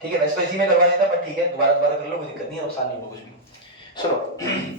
ठीक है। वैसे तो इसी में करवा देता, पर ठीक है, दोबारा कर लो, कोई दिक्कत नहीं है, नुकसान नहीं होगा कुछ भी। सुनो,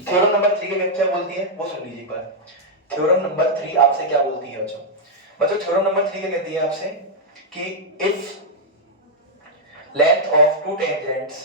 थ्योरम नंबर 3 के क्या बोलती है वो सुन लीजिए एक बार। थ्योरम नंबर 3 आपसे क्या बोलती है बच्चों, बच्चों थ्योरम नंबर 3 क्या कहती है आपसे कि if length of two tangents,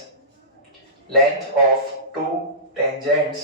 length of two tangents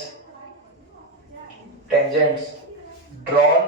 drawn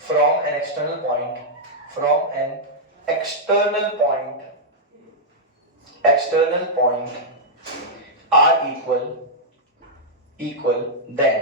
from an external point, are equal then,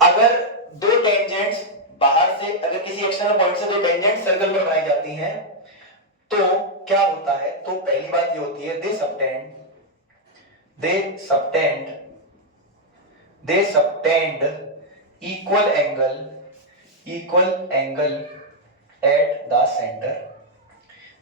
अगर दो टेंजेंट्स बाहर से, अगर किसी एक्सटर्नल पॉइंट से दो टेंजेंट सर्कल में बनाई जाती हैं तो क्या होता है, तो पहली बात ये होती है, they subtend equal angle at the center,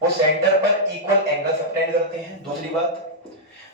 वो सेंटर पर इक्वल एंगल सबटेंड करते हैं। दूसरी बात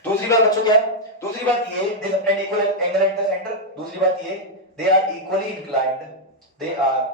बच्चों क्या, दूसरी बात ये, they subtend equal angle at the centre. दूसरी बात ये, they are equally inclined, they are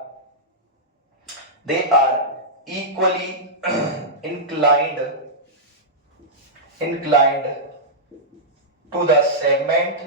equally inclined to the segment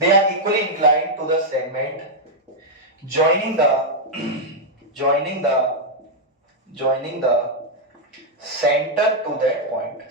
they are equally inclined to the segment joining the center to that point,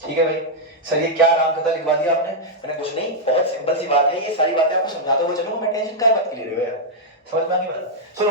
ठीक है भाई। सर ये क्या नाम था लिखवा दिया आपने, मैंने कुछ नहीं, बहुत सिंपल सी बात है, ये सारी बातें आपको समझाता हुआ चलूंगा, मैं टेंशन क्या बात के ले रहे हो यार, समझ में आ गई बात। सुनो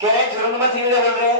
क्या है, थ्योरम नंबर 3 में क्या बोल रहे हैं,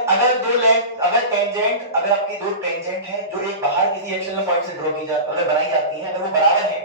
अगर आपकी दो टेंजेंट है जो एक बाहर किसी एक्सटर्नल पॉइंट से ड्रॉ की अगर बनाई जाती है, अगर वो बराबर है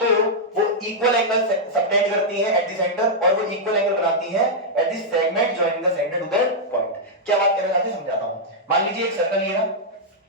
तो वो इक्वल एंगल सबटेंड करती है एट द सेंटर, और वो इक्वल एंगल बनाती है at the segment joining the centre to that point. क्या बात करना चाहते हैं समझाता हूं। मान लीजिए एक सर्कल ये ना,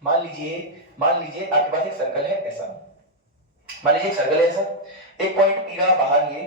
मान लीजिए आपके पास एक सर्कल है ऐसा, मान लीजिए एक सर्कल है ऐसा, एक पॉइंट P रहा बाहर, ये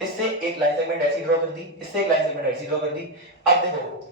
इससे एक लाइन सेगमेंट ऐसी ड्रॉ कर दी, इससे एक लाइन सेगमेंट ऐसी ड्रॉ कर दी। अब देखो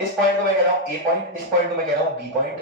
इस पॉइंट को मैं कह रहा हूं A पॉइंट, इस पॉइंट को मैं कह रहा हूं B पॉइंट,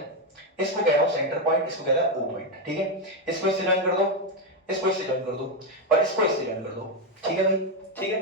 इसको कह रहा हूं सेंटर पॉइंट, इसको कह रहा हूं O पॉइंट, ठीक है। इसको इससे ज्वाइन कर दो, इसको इससे ज्वाइन कर दो, और इसको इससे ज्वाइन कर दो, ठीक है भाई, ठीक है।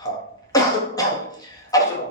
हाँ अब सुनो,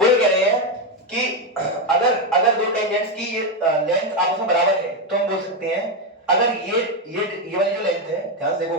वो ये कह रहे हैं कि अगर दो टेंजेंट्स की लेंथ आपस में बराबर है तो हम बोल सकते हैं, अगर ये वाली जो लेंथ है, ध्यान से देखो,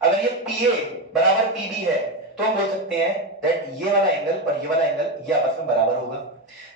अगर ये PA बराबर पीबी है तो हम बोल सकते हैं दैट ये वाला एंगल और ये वाला एंगल ये आपस में बराबर होगा,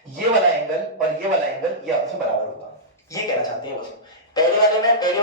ये वाला एंगल और ये वाला एंगल ये आपस में बराबर होगा, ये कहना चाहते हैं बस। पहले वाले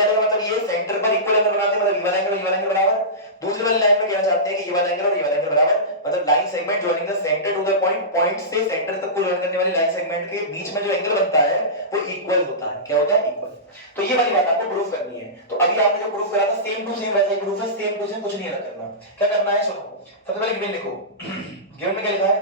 का मतलब ये सेंटर पर इक्वल एंगल बनाते हैं, मतलब ये वाला एंगल और ये वाला एंगल बराबर। दूसरे वाले लाइन में कहना चाहते हैं कि ये वाला एंगल और ये वाला एंगल बराबर, मतलब line segment joining the centre to the point, point से सेंटर तक को जॉइन करने वाली लाइन सेगमेंट के बीच में जो एंगल बनता है वो इक्वल होता है। क्या होता है? इक्वल। तो ये वाली बात आपको प्रूफ करनी है। तो अभी आपने जो प्रूफ करा था सेम टू सेम वैसा ही प्रूफ है, सेम टू सेम, कुछ नहीं अलग करना। क्या करना है? सुनो, सबसे पहले गिवन लिखो। गिवन में क्या लिखा है?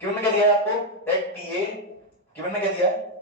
गिवन में क्या दिया है आपको? दैट पीए, गिवन में क्या दिया है?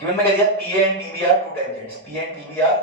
गिवन में क्या दिया? PA and PB are two tangents, PA and PB are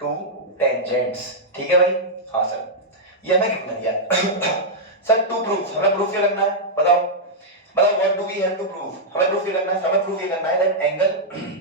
two tangents, ठीक है भाई? हाँ सर, ये हमें गिवन दिया है। सर टू प्रूफ, हमें प्रूफ क्या करना है? बताओ बताओ, what do we have to prove? हमें प्रूफ क्या करना है? हमें प्रूफ ये करना है दैट एंगल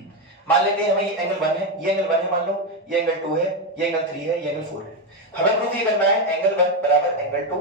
मान लेते हैं हमें ये एंगल 1 है, ये एंगल 1 है मान लो, ये एंगल 2 है, ये एंगल 3 है, ये एंगल 4 है। हमें प्रूफ ये करना है एंगल 1 बराबर एंगल 2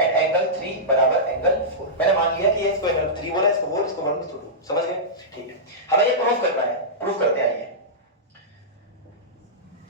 एंड एंगल 3 बराबर एंगल 4। मैंने मान लिया कि ये इसको एंगल 3 बोला, इसको 4, इसको 1, इसको 2, समझ गए? ठीक है, हमें ये प्रूफ करना है। प्रूफ करते हैं, आइए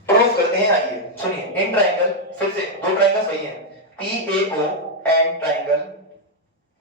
प्रूफ करते हैं। आइए सुनिए, इन ट्रायंगल, फिर से दो ट्रायंगल सही हैं, PAO एंड ट्रायंगल,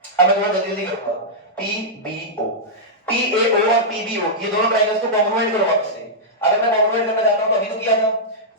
अब मैं थोड़ा जल्दी करूंगा, PBO। PAO और PBO ये दोनों ट्रायंगल्स को कॉन्ग्रुएंट करो वापस से। अगर मैं कॉन्ग्रुएंट करना चाहता हूं तो अभी तो किया था,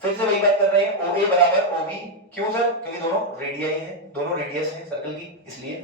फिर से वही बात कर रहे हैं, OA बराबर OB। क्यों सर? क्योंकि दोनों रेडियस हैं, दोनों रेडियस हैं सर्कल की, इसलिए।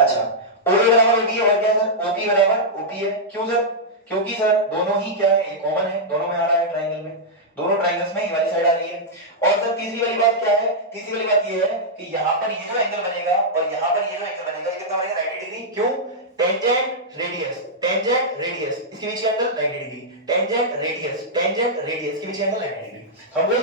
अच्छा, OA बराबर OB है, और क्या है सर? OP बराबर OP है। क्यों सर? क्योंकि सर दोनों ही क्या है? कॉमन है, दोनों में आ रहा है ट्रायंगल में, दोनों ट्रायंगल्स में ये वाली साइड आ रही है। और सर तीसरी वाली बात क्या है? तीसरी वाली बात ये है कि यहाँ पर ये जो एंगल बनेगा और यहाँ पर ये जो एंगल बनेगा, ये कितना बनेगा? 90 डिग्री। क्यों? टेंजेंट रेडियस, टेंजेंट रेडियस, इसके बीच का angle 90 degree, tangent radius, tangent radius के बीच का एंगल 90 डिग्री। हम बोल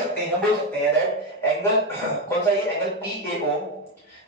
सकते हैं दैट एंगल कौन सा? ये angle PAO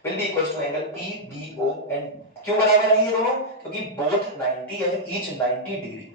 will be equals to angle PBO। And क्यों बराबर है ये दोनों? क्योंकि both 90 है, each 90 डिग्री।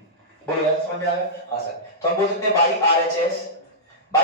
बोलो यार, समझ में आ गया? हाँ सर। तो हम बोल सकते हैं बाई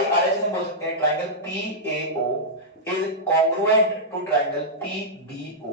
RHS हम बोल सकते हैं triangle PAO is congruent to triangle PBO।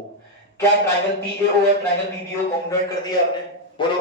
क्या ट्रायंगल PAO और ट्रायंगल PBO कॉन्ग्रुएंट कर दिया आपने? बोलो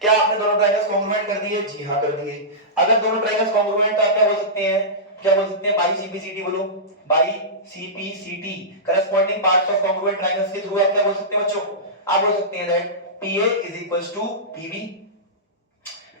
क्या आपने दोनों ट्रायंगल्स कॉन्ग्रुएंट कर दिए? जी हाँ, कर दिए। अगर दोनों ट्रायंगल्स कॉन्ग्रुएंट तो आप क्या बोल सकते हैं? क्या बोल सकते हैं? बाई CPCT बोलो, by CPCT corresponding parts of congruent triangles के थ्रू आप क्या बोल सकते हैं बच्चों? आप बोल सकते हैं that PA is equals to PB,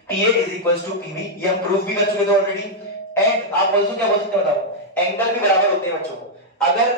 PA is equals to PB, ये हम प्रूफ भी कर चुके थे ऑलरेडी। एंड आप बोल क्या बोल सकते हैं? बताओ, एंगल भी बराबर होते हैं बच्चों। अगर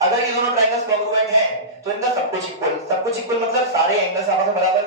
अगर ये दोनों ट्रायंगल्स कॉन्ग्रुएंट हैं तो इनका सब कुछ इक्वल, सब कुछ इक्वल मतलब सारे एंगल्स आपस में बराबर,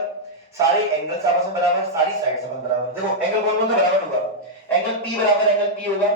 सारे एंगल्स आपस में बराबर, सारी साइड्स आपस में बराबर। देखो एंगल कौन कौन सा बराबर होगा? एंगल P बराबर एंगल P होगा,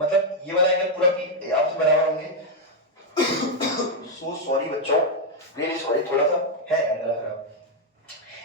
मतलब ये वाला एंगल पूरा P आपस में बराबर होंगे। सो सॉरी बच्चों, रियली सॉरी, थोड़ा सा है एंगल खराब।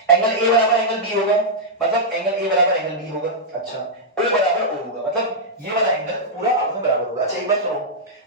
एंगल A बराबर एंगल B होगा, मतलब एंगल A बराबर एंगल B होगा। अच्छा, O बराबर O होगा, मतलब ये वाला एंगल पूरा आपस में बराबर होगा। अच्छा एक बात सुनो,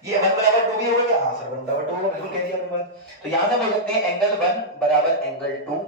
ये 1 बराबर 2 भी होगा क्या? हाँ सर, 1 बराबर 2 होगा, बिल्कुल कह दिया आपने बात। तो यहां से बोल सकते हैं एंगल 1 बराबर एंगल 2,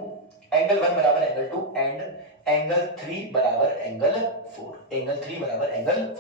एंगल 1 बराबर एंगल 2 एंड एंगल 3 बराबर एंगल 4, एंगल 3 बराबर एंगल।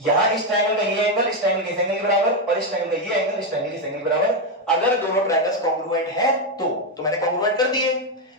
यहां इस ट्रायंगल का ये एंगल इस ट्रायंगल के इस एंगल के बराबर, और इस ट्रायंगल का ये एंगल इस ट्रायंगल के इस एंगल के बराबर। अगर दोनों ट्रायंगल्स कॉन्ग्रुएंट है तो मैंने कॉन्ग्रुएंट कर दिए,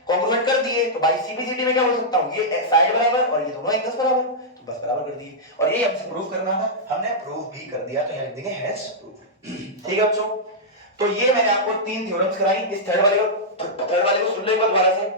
कॉन्ग्रुएंट कर दिए, तो बाई CPCT में क्या बोल सकता हूं? ये साइड बराबर और ये दोनों एंगल्स बराबर, तो बस बराबर कर दिए। और ये हमसे प्रूफ करना था, हमने प्रूफ भी कर दिया, तो यहां लिख देंगे हैज प्रूफ। ठीक है बच्चों, तो ये मैंने आपको 3 थ्योरम्स कराई। इस थर्ड वाले को सुन लो एक बार दोबारा से।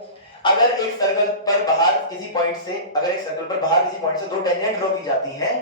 अगर एक सर्कल पर बाहर किसी पॉइंट से, अगर एक सर्कल पर बाहर किसी पॉइंट से दो टेंजेंट ड्रॉ की जाती हैं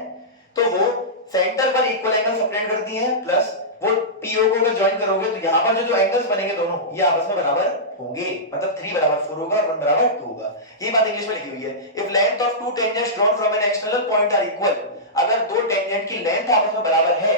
तो वो सेंटर पर इक्वल एंगल सेपरेट करती हैं, प्लस वो PO को अगर ज्वाइन करोगे तो यहां पर जो एंगल्स बनेंगे दोनों ये आपस में बराबर होंगे, मतलब 3 बराबर 4 होगा और 1 बराबर 2 होगा। ये बात इंग्लिश में लिखी हुई है। If length of two tangents drawn from an external point are equal, अगर दो टेंजेंट की लेंथ आपस में बराबर है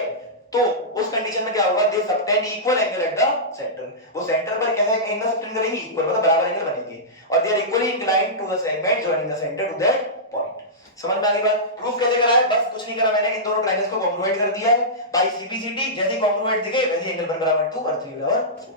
तो उस कंडीशन में क्या होगा? They subtend equal angle at the centre. वो सेंटर पर कैसा एंगल सबटेंड करेंगे? इक्वल, मतलब बराबर एंगल बनेंगे, और they are equally inclined to the segment joining the centre to that point. समझ में आ गई बात? प्रूफ कैसे करा है? बस कुछ नहीं करा मैंने, इन दोनों ट्रायंगल्स को कॉन्ग्रुएंट कर दिया है बाय CPCT। जैसे कॉन्ग्रुएंट दिखे वैसे एंगल 1 बराबर 2 और 3 बराबर 4।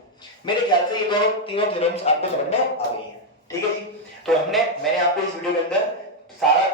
मेरे ख्याल से ये दोनों तीनों थ्योरम्स आपको समझ में आ गई हैं। ठीक है जी, तो मैंने आपको इस वीडियो के अंदर सारा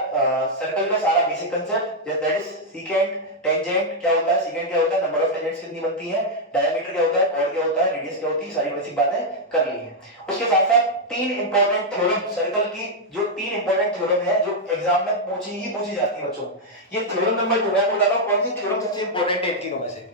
सर्कल का सारा basic concept, that is secant, tangent क्या होता है, सीकेंट क्या होता है, नंबर ऑफ टेंजेंट्स कितनी बनती हैं, डायमीटर क्या होता है, कॉर्ड क्या होता है, रेडियस क्या होती है, सारी बेसिक बातें कर ली है। उसके साथ साथ तीन इंपॉर्टेंट थ्योरम, सर्कल की जो तीन इंपॉर्टेंट थ्योरम है जो एग्जाम में पूछी जाती है बच्चों। ये थ्योरम नंबर 2 मैं बता रहा हूं कौन सी थ्योरम सबसे इंपॉर्टेंट है इन तीनों में से।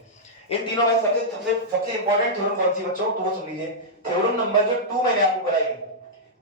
इन तीनों में सबसे सबसे सबसे इंपॉर्टेंट थ्योरम कौन सी बच्चों, तो वो सुन लीजिए। थ्योरम नंबर जो 2 मैंने आपको कराई,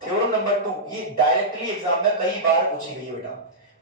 थ्योरम नंबर 2 ये डायरेक्टली एग्जाम में कई बार पूछी गई है बेटा,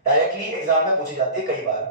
डायरेक्टली एग्जाम में पूछी जाती है कई बार।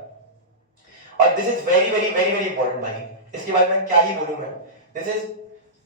और this is very very very very important भाई, इसके बारे में क्या ही बोलूं मैं। This is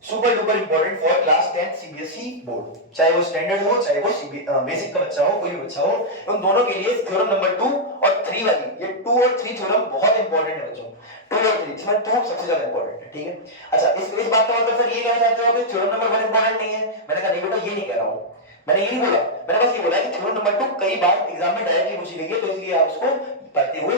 super duper important for class 10 CBSE board, चाहे वो स्टैंडर्ड हो चाहे वो बेसिक का बच्चा हो, कोई भी बच्चा हो, उन दोनों के लिए थ्योरम नंबर 2 और 3 वाली, ये 2 और 3 थ्योरम बहुत इंपॉर्टेंट है बच्चों। 2 और 3 इसमें 2 सबसे ज्यादा इंपॉर्टेंट है, ठीक है। अच्छा इस बात का मतलब सर ये कहना चाहते हो कि थ्योरम नंबर 1 इंपॉर्टेंट नहीं है, मैंने कहा नहीं बेटा ये नहीं कह रहा हूं, मैंने ये नहीं बोला, मैंने बस ये बोला कि थ्योरम नंबर 2 कई बार एग्जाम में डायरेक्टली पूछी गई है, तो इसलिए आप उसको पढ़ते हुए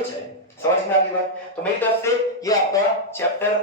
चलें। समझ में आ गई बात। तो मेरी तरफ से ये आपका चैप्टर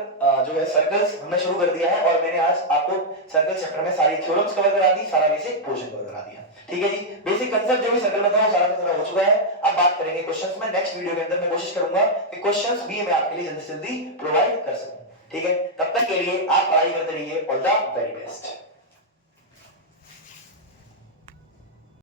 जो है सर्कल्स हमने शुरू कर दिया है, और मैंने आज आपको सर्कल चैप्टर में सारी थ्योरम्स कवर करा दी, सारा बेसिक पोर्शन कवर करा दिया, ठीक है जी। बेसिक कंसेप्ट जो भी सर्कल में था वो सारा का सारा हो चुका है। अब बात करेंगे क्वेश्चंस में, नेक्स्ट वीडियो के अंदर मैं कोशिश करूंगा कि क्वेश्चंस भी मैं आपके लिए जल्दी से जल्दी प्रोवाइड कर सकूं, ठीक है। तब तक के लिए आप पढ़ाई करते रहिए, ऑल द वेरी बेस्ट।